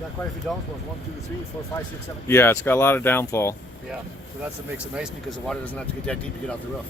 got quite a few downfalls. 1, 2, 3, 4, 5, 6, 7. Yeah, it's got a lot of downfall. Yeah, so that's what makes it nice because the water doesn't have to get that deep to get off the roof.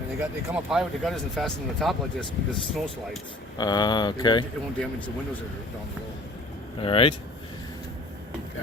And they come up high with the gutters and fasten on the top like this because the snow slides. Okay. It won't damage the windows that are down below. All right.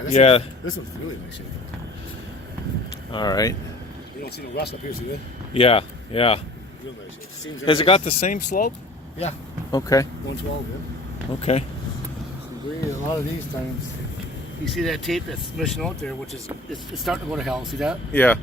Yeah. This one's really nice shape. All right. You don't see no rust up here, see that? Yeah. Real nice shape. Seams are Has it nice. got the same slope? Yeah. Okay. 112, yeah. Okay. A lot of these times, you see that tape that's missing out there, which is it's starting to go to hell. See that? Yeah.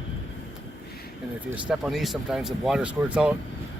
And if you step on these, sometimes the water squirts out.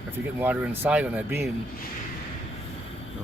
If you're getting water inside on that beam,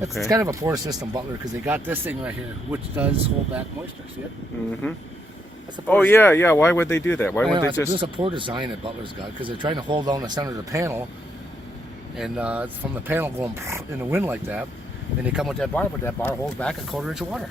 it's kind of a poor system, Butler, because they got this thing right here, which does hold back moisture. See it? Mm-hmm. That's a poor Oh yeah. Why would they do that? Why wouldn't they This is just? a poor design that Butler's got because they're trying to hold down the center of the panel, and it's from the panel going in the wind like that, and they come with that bar, but that bar holds back a 1/4 inch of water.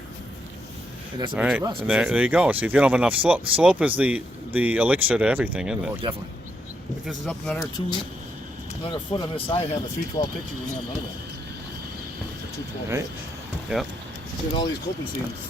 And that's All what makes right. it rust. And there you go. See, if you don't have enough slope, slope is the elixir to everything, isn't Oh, it? definitely. If this is up another foot on this side, have a 312 pitch, you wouldn't have none of that. It's a 212 Right. pitch. Yeah. See, in all these coping seams,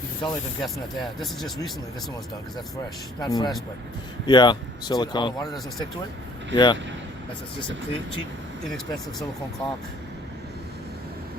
you can tell they've been guessing at that. This is just recently, this one was done because that's fresh. Not fresh, but Yeah. see how the Silicone. water doesn't stick to it? Yeah. That's just a cheap, inexpensive silicone caulk.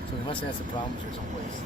So we must have some problems here someplace.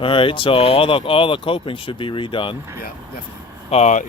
All right. So all the coping should be redone. Yeah, definitely.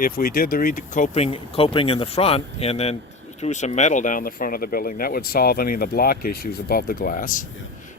If we did the coping in the front and then threw some metal down the front of the building, that would solve any of the block issues above the glass,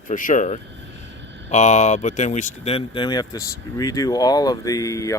for sure. But then we have to redo all of the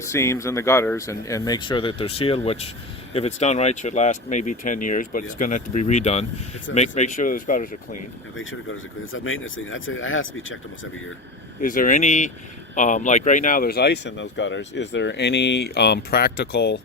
seams and the gutters and make sure that they're sealed, which, if it's done right, should last maybe 10 years, but it's going to have to be redone. Make sure those gutters are clean. Yeah, make sure the gutters are clean. It's a maintenance thing. I'd say it has to be checked almost every year. Is there any, like right now there's ice in those gutters, is there any practical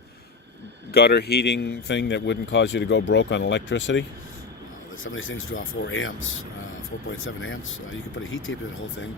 gutter heating thing that wouldn't cause you to go broke on electricity? Some of these things draw 4 amps, 4.7 amps. You can put a heat tape in the whole thing,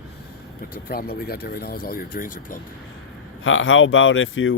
but the problem that we got there right now is all your drains are plugged. How about if you,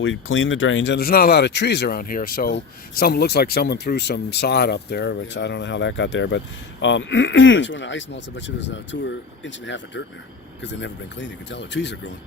we clean the drains, and there's not a lot of trees around here, so looks like someone threw some sod up there, which I don't know how that got there, but... But when the ice melts, I bet you there's a 2 inch and a half of dirt in there, because they've never been cleaned. You can tell the trees are growing.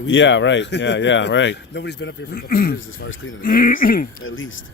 Yeah, right. Yeah, right. Nobody's been up here for a couple of years as far as cleaning the gutters, at least.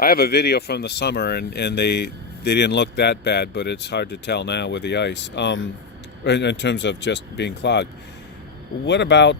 I have a video from the summer, and they didn't look that bad, but it's hard to tell now with the ice, in terms of just being clogged. What about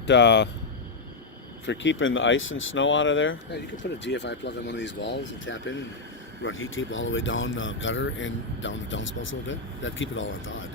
for keeping the ice and snow out of there? Yeah, you can put a GFI plug on one of these walls and tap in and run heat tape all the way down the gutter and down the downspouts a little bit. That'd keep it all unthawed,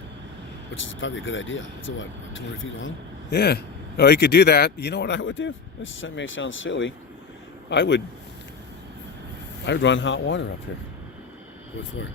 which is probably a good idea. It's 200 feet long? Yeah. Oh, you could do that. You know what I would do? This may sound silly. I would run hot water up here. What for?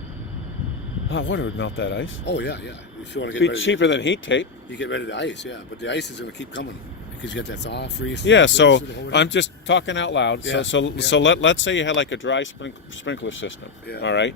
Hot water would melt that ice. Oh, yeah. If you want to It'd be cheaper than heat tape. You get rid of the ice, yeah. But the ice is going to keep coming because you got that thaw, freeze. Yeah, so I'm just talking out loud. Yeah, So let's say you had like a dry sprinkler system, Yeah. all right,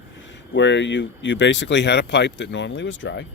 where you basically had a pipe that normally was dry,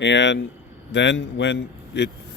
and then when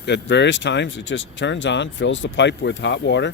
at various times it just turns on, fills the pipe with hot water,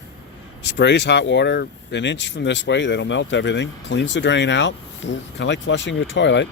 sprays hot water an inch from this way, that'll melt everything, cleans the drain out, kind of like flushing your toilet,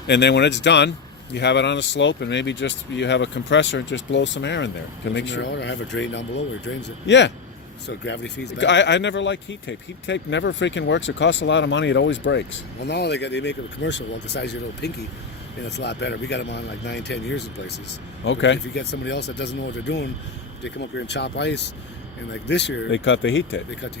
and then when it's done, you have it on a slope, and maybe just you have a compressor and just blow some air in there to make sure. Or have a drain down below where it drains it. Yeah. So gravity feeds back. I never liked heat tape. Heat tape never freaking works. It costs a lot of money. It always breaks. Well, now they make a commercial the size of your little pinky, and it's a lot better. We got them on like 9, 10 years in places. Okay. But if you get somebody else that doesn't know what they're doing, they come up here and chop ice, and like this year They cut the heat tape. They cut the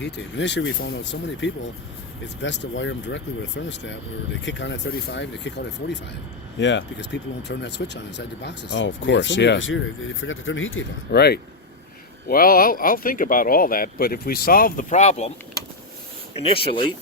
heat tape. And this year we found out so many people, it's best to wire them directly with a thermostat, where they kick on at 35, they kick out at 45. Yeah. Because people don't turn that switch on inside their boxes. Oh, of We had course, so many yeah. This year they forgot to turn the heat tape on. Right. Well, I'll think about all that, but if we solve the problem initially,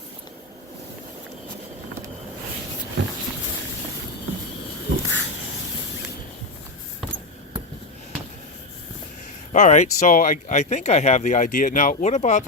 all right, so I think I have the idea. Now, what about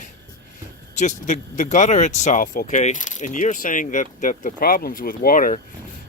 just the gutter itself, okay? And you're saying that the problems with water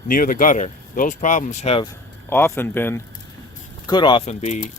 near the gutter, those problems could often be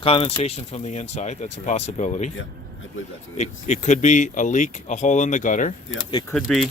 condensation from the inside. That's a possibility. Yeah, I believe that's what It could be a leak, a hole in the gutter. Yeah. It could be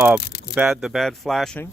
the bad flashing.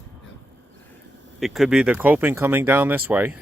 It could be the coping coming down this way.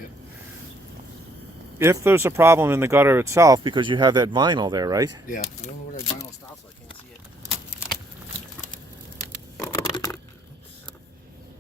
If there's a problem in the gutter itself, because you have that vinyl there, right? Yeah. I don't know where that vinyl stops, so I can't see it.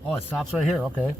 Oh, it stops right here. Okay.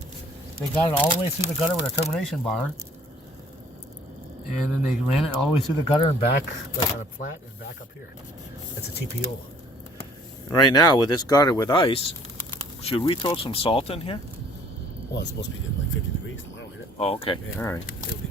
They got it all the way through the gutter with a termination bar. And then they ran it all the way through the gutter and back, like on a flat, and back up here. It's a TPO. Right now, with this gutter with ice, should we throw some salt in here? Well, it's supposed to be like 50 degrees tomorrow, ain't it? Oh, okay. Yeah. All right.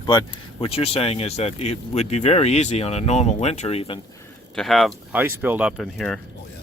But what you're saying is that it would be very easy on a normal winter even to have ice build up in here Oh, yeah.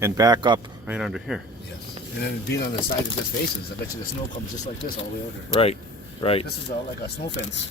and back up right under here. Yes. And then being on the side that this faces, I bet you the snow comes just like this all the way over. Right, right. This is like a snow fence.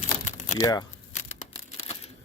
Yeah.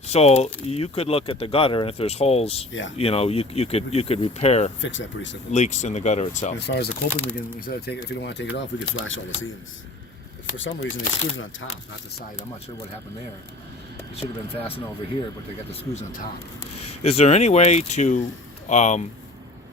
So you could look at the gutter, and if there's holes, Yeah. you know, you could repair Fix that pretty simple. leaks in the gutter And as itself. far as the coping, we can, instead of if you don't want to take it off, we can flash all the seams. But for some reason, they screwed it on top, not the side. I'm not sure what happened there. It should have been fastened over here, but they got the screws on top. Is there any way to,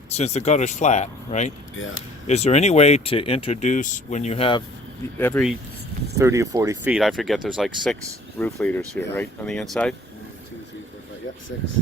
since the gutter's flat, right? Yeah. Is there any way to introduce when you have every 30 or 40 feet? I forget. There's like 6 roof leaders here, Yeah. right, on the inside. 1, 2, 3, 4, 5. Yep, 6.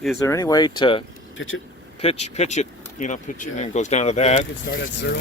Is there any way to Pitch it. pitch it? You know, pitch it Yeah. and it goes down to Yeah, that. you can start at 0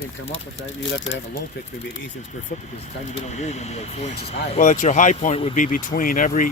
and come up with that. You'd have to have a low pitch, maybe 1/8 inch per foot, because the time you get over here, you're going to be like 4 inches high. Well, at your high point would be between every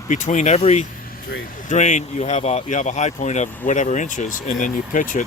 Great. drain. You have a high point of whatever inches, and then you pitch it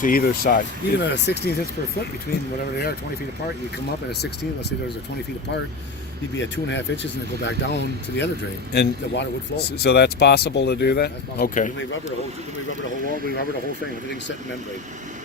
to either side. Even at a 16th inch per foot between whatever they are, 20 feet apart, you come up at a 16, let's say there's a 20 feet apart, you'd be at 2.5 inches and then go back down to the other drain. And the water would flow. So that's possible to do that? That's possible. Okay. Then we rubber the whole wall, we rubber the whole thing, everything's set in membrane.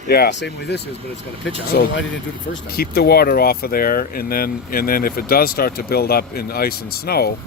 Yeah. The same way this is, but it's got a pitch. I don't So know why they didn't do it the first time. keep the water off of there, and then if it does start to build up in ice and snow,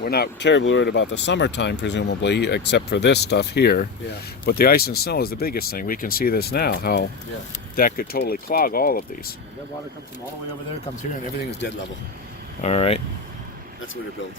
we're not terribly worried about the summertime, presumably, except for this stuff here. Yeah. But the ice and snow is the biggest thing. We can see this now, how Yeah. that could totally clog all of these. That water comes from all the way over there, comes here, and everything is dead level. All right. That's where they're built.